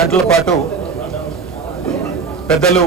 గంటల పాటు పెద్దలు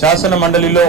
శాసన మండలిలో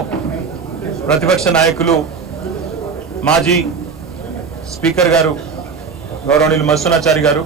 ప్రతిపక్ష నాయకులు మాజీ స్పీకర్ గారు గౌరవనీయులు మధుసూదనాచారి గారు,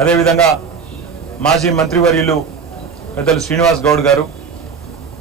అదేవిధంగా మాజీ మంత్రివర్యులు పెద్దలు శ్రీనివాస్ గౌడ్ గారు,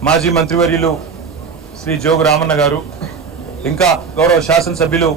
మాజీ మంత్రివర్యులు శ్రీ జోగు రామన్న గారు, ఇంకా గౌరవ శాసనసభ్యులు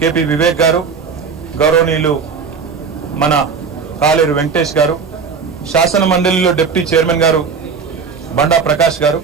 కేపీ వివేక్ గారు, గౌరవనీయులు మన కాలేరు వెంకటేష్ గారు, శాసన మండలిలో డిప్యూటీ చైర్మన్ గారు బండా ప్రకాష్ గారు,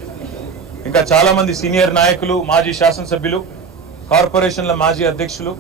ఇంకా చాలామంది సీనియర్ నాయకులు, మాజీ శాసనసభ్యులు, కార్పొరేషన్ల మాజీ అధ్యక్షులు,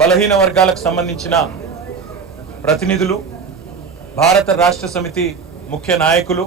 బలహీన వర్గాలకు సంబంధించిన ప్రతినిధులు, భారత రాష్ట్ర సమితి ముఖ్య నాయకులు,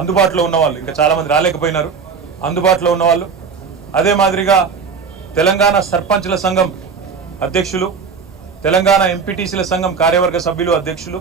అందుబాటులో ఉన్నవాళ్ళు, ఇంకా చాలామంది రాలేకపోయినారు, అందుబాటులో ఉన్నవాళ్ళు, అదే మాదిరిగా తెలంగాణ సర్పంచ్ల సంఘం అధ్యక్షులు, తెలంగాణ ఎంపీటీసీల సంఘం కార్యవర్గ సభ్యులు అధ్యక్షులు,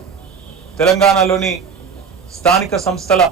తెలంగాణలోని స్థానిక సంస్థల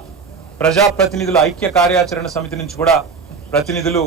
ప్రజాప్రతినిధుల ఐక్య కార్యాచరణ సమితి నుంచి కూడా ప్రతినిధులు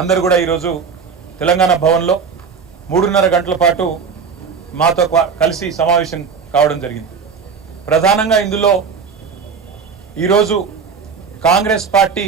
అందరూ కూడా ఈరోజు తెలంగాణ భవన్లో 3:30 గంటల పాటు మాతో కలిసి సమావేశం కావడం జరిగింది. ప్రధానంగా ఇందులో ఈరోజు కాంగ్రెస్ పార్టీ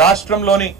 రాష్ట్రంలోని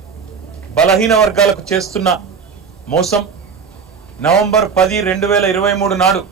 బలహీన వర్గాలకు చేస్తున్న మోసం, నవంబర్ 10, 2023 నాడు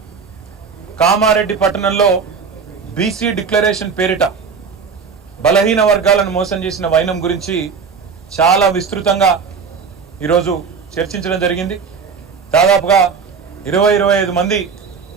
కామారెడ్డి పట్టణంలో బీసీ డిక్లరేషన్ పేరిట బలహీన వర్గాలను మోసం చేసిన వైనం గురించి చాలా విస్తృతంగా ఈరోజు చర్చించడం జరిగింది. దాదాపుగా 20-25 మంది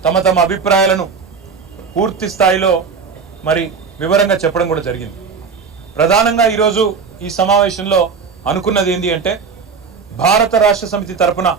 తమ తమ అభిప్రాయాలను పూర్తి స్థాయిలో మరి వివరంగా చెప్పడం కూడా జరిగింది. ప్రధానంగా ఈరోజు ఈ సమావేశంలో అనుకున్నది ఏంటి అంటే, భారత రాష్ట్ర సమితి తరపున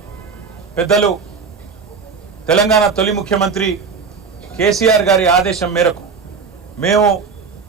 పెద్దలు తెలంగాణ తొలి ముఖ్యమంత్రి కేసీఆర్ గారి ఆదేశం మేరకు మేము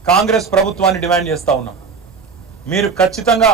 కాంగ్రెస్ ప్రభుత్వాన్ని డిమాండ్ చేస్తా ఉన్నాం. మీరు ఖచ్చితంగా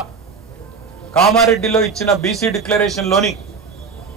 కామారెడ్డిలో ఇచ్చిన బీసీ డిక్లరేషన్లోని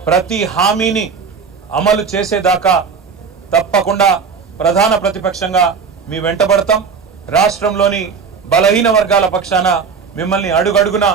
ప్రతి హామీని అమలు చేసేదాకా తప్పకుండా ప్రధాన ప్రతిపక్షంగా మీ వెంటబడతాం. రాష్ట్రంలోని బలహీన వర్గాల పక్షాన మిమ్మల్ని అడుగడుగున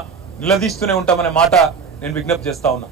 నిలదీస్తూనే ఉంటామనే మాట నేను విజ్ఞప్తి చేస్తా ఉన్నా.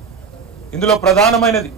ఇందులో ప్రధానమైనది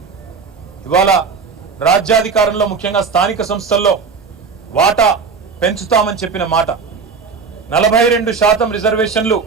ఇవాళ రాజ్యాధికారంలో ముఖ్యంగా స్థానిక సంస్థల్లో వాటా పెంచుతామని చెప్పిన మాట, 42% రిజర్వేషన్లు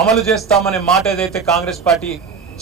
అమలు చేస్తామనే మాట ఏదైతే కాంగ్రెస్ పార్టీ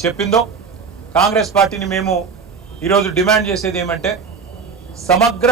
చెప్పిందో, కాంగ్రెస్ పార్టీని మేము ఈరోజు డిమాండ్ చేసేది ఏమంటే, సమగ్ర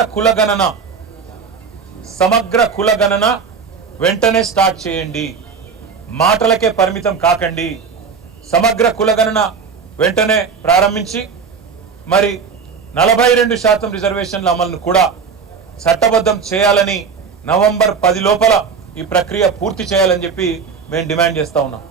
కులగణన వెంటనే స్టార్ట్ చేయండి, మాటలకే పరిమితం కాకండి. సమగ్ర కులగణన వెంటనే ప్రారంభించి మరి 42% రిజర్వేషన్ల అమలును కూడా చట్టబద్ధం చేయాలని, నవంబర్ 10 లోపల ఈ ప్రక్రియ పూర్తి చేయాలని చెప్పి మేము డిమాండ్ చేస్తా ఉన్నాం.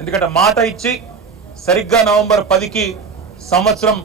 ఎందుకంటే మాట ఇచ్చి సరిగ్గా నవంబర్ 10కి సంవత్సరం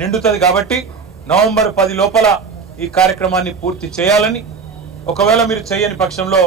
నిండుతుంది కాబట్టి నవంబర్ 10 లోపల ఈ కార్యక్రమాన్ని పూర్తి చేయాలని, ఒకవేళ మీరు చేయని పక్షంలో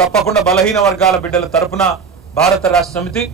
తప్పకుండా బలహీన వర్గాల బిడ్డల తరపున భారత రాష్ట్ర సమితి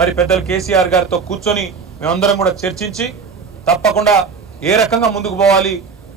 మరి పెద్దలు కేసీఆర్ గారితో కూర్చొని మేమందరం కూడా చర్చించి తప్పకుండా ఏ రకంగా ముందుకు పోవాలి,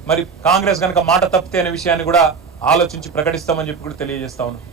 మరి కాంగ్రెస్ కనుక మాట తప్పితే అనే విషయాన్ని కూడా ఆలోచించి ప్రకటిస్తామని చెప్పి కూడా తెలియజేస్తా ఉన్నాం.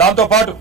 దాంతోపాటు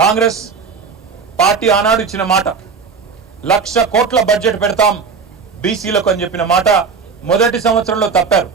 కాంగ్రెస్ పార్టీ ఆనాడు ఇచ్చిన మాట, 1,00,000 కోట్ల బడ్జెట్ పెడతాం బీసీలకు అని చెప్పిన మాట మొదటి సంవత్సరంలో తప్పారు.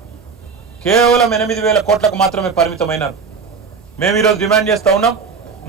కేవలం 8,000 కోట్లకు మాత్రమే పరిమితమైనారు. మేము ఈరోజు డిమాండ్ చేస్తా ఉన్నాం,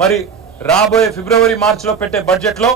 మరి రాబోయే ఫిబ్రవరి మార్చిలో పెట్టే బడ్జెట్లో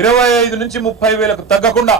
25 నుంచి 30,000కు తగ్గకుండా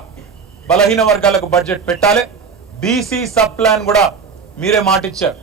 బలహీన వర్గాలకు బడ్జెట్ పెట్టాలి. బీసీ సబ్ ప్లాన్ కూడా మీరే మాట ఇచ్చారు.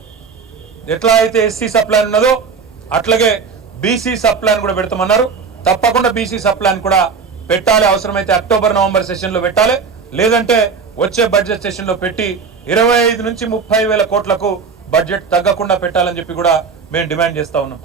ఎట్లా అయితే ఎస్సీ సబ్ ప్లాన్ ఉన్నదో అట్లాగే బీసీ సబ్ ప్లాన్ కూడా పెడతామన్నారు. తప్పకుండా బీసీ సబ్ ప్లాన్ కూడా పెట్టాలి. అవసరమైతే అక్టోబర్ నవంబర్ సెషన్లో పెట్టాలి, లేదంటే వచ్చే బడ్జెట్ సెషన్లో పెట్టి 25 నుంచి 30,000 కోట్లకు బడ్జెట్ తగ్గకుండా పెట్టాలని చెప్పి కూడా మేము డిమాండ్ చేస్తా ఉన్నాం.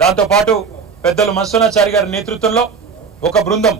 దాంతోపాటు పెద్దలు మధుసూదనాచారి గారి నేతృత్వంలో ఒక బృందం,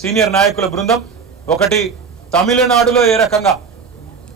సీనియర్ నాయకుల బృందం, ఒకటి తమిళనాడులో ఏ రకంగా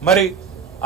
మరి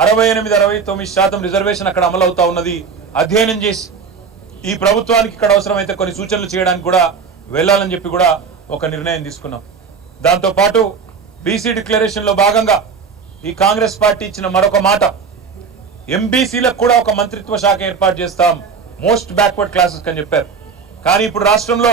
68-69% రిజర్వేషన్ అక్కడ అమలు అవుతా ఉన్నది అధ్యయనం చేసి ఈ ప్రభుత్వానికి ఇక్కడ అవసరమైతే కొన్ని సూచనలు చేయడానికి కూడా వెళ్ళాలని చెప్పి కూడా ఒక నిర్ణయం తీసుకున్నాం. దాంతోపాటు బీసీ డిక్లరేషన్లో భాగంగా ఈ కాంగ్రెస్ పార్టీ ఇచ్చిన మరొక మాట, ఎంబీసీలకు కూడా ఒక మంత్రిత్వ శాఖ ఏర్పాటు చేస్తాం, మోస్ట్ బ్యాక్వర్డ్ క్లాసెస్ అని చెప్పారు. కానీ ఇప్పుడు రాష్ట్రంలో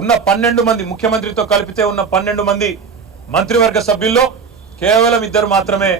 ఉన్న 12 మంది, ముఖ్యమంత్రితో కలిపితే ఉన్న 12 మంది మంత్రివర్గ సభ్యుల్లో కేవలం 2 మాత్రమే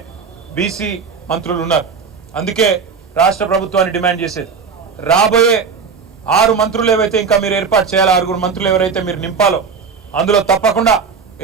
బీసీ మంత్రులు ఉన్నారు. అందుకే రాష్ట్ర ప్రభుత్వాన్ని డిమాండ్ చేసేది రాబోయే 6 మంత్రులు ఏవైతే ఇంకా మీరు ఏర్పాటు చేయాలి, 6 మంత్రులు ఎవరైతే మీరు నింపాలో అందులో తప్పకుండా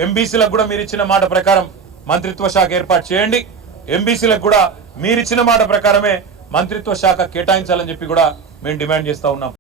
ఎంబీసీలకు కూడా మీరు ఇచ్చిన మాట ప్రకారం మంత్రిత్వ శాఖ ఏర్పాటు చేయండి. ఎంబీసీలకు కూడా మీరు ఇచ్చిన మాట ప్రకారమే మంత్రిత్వ శాఖ కేటాయించాలని చెప్పి కూడా మేము డిమాండ్ చేస్తా ఉన్నాం.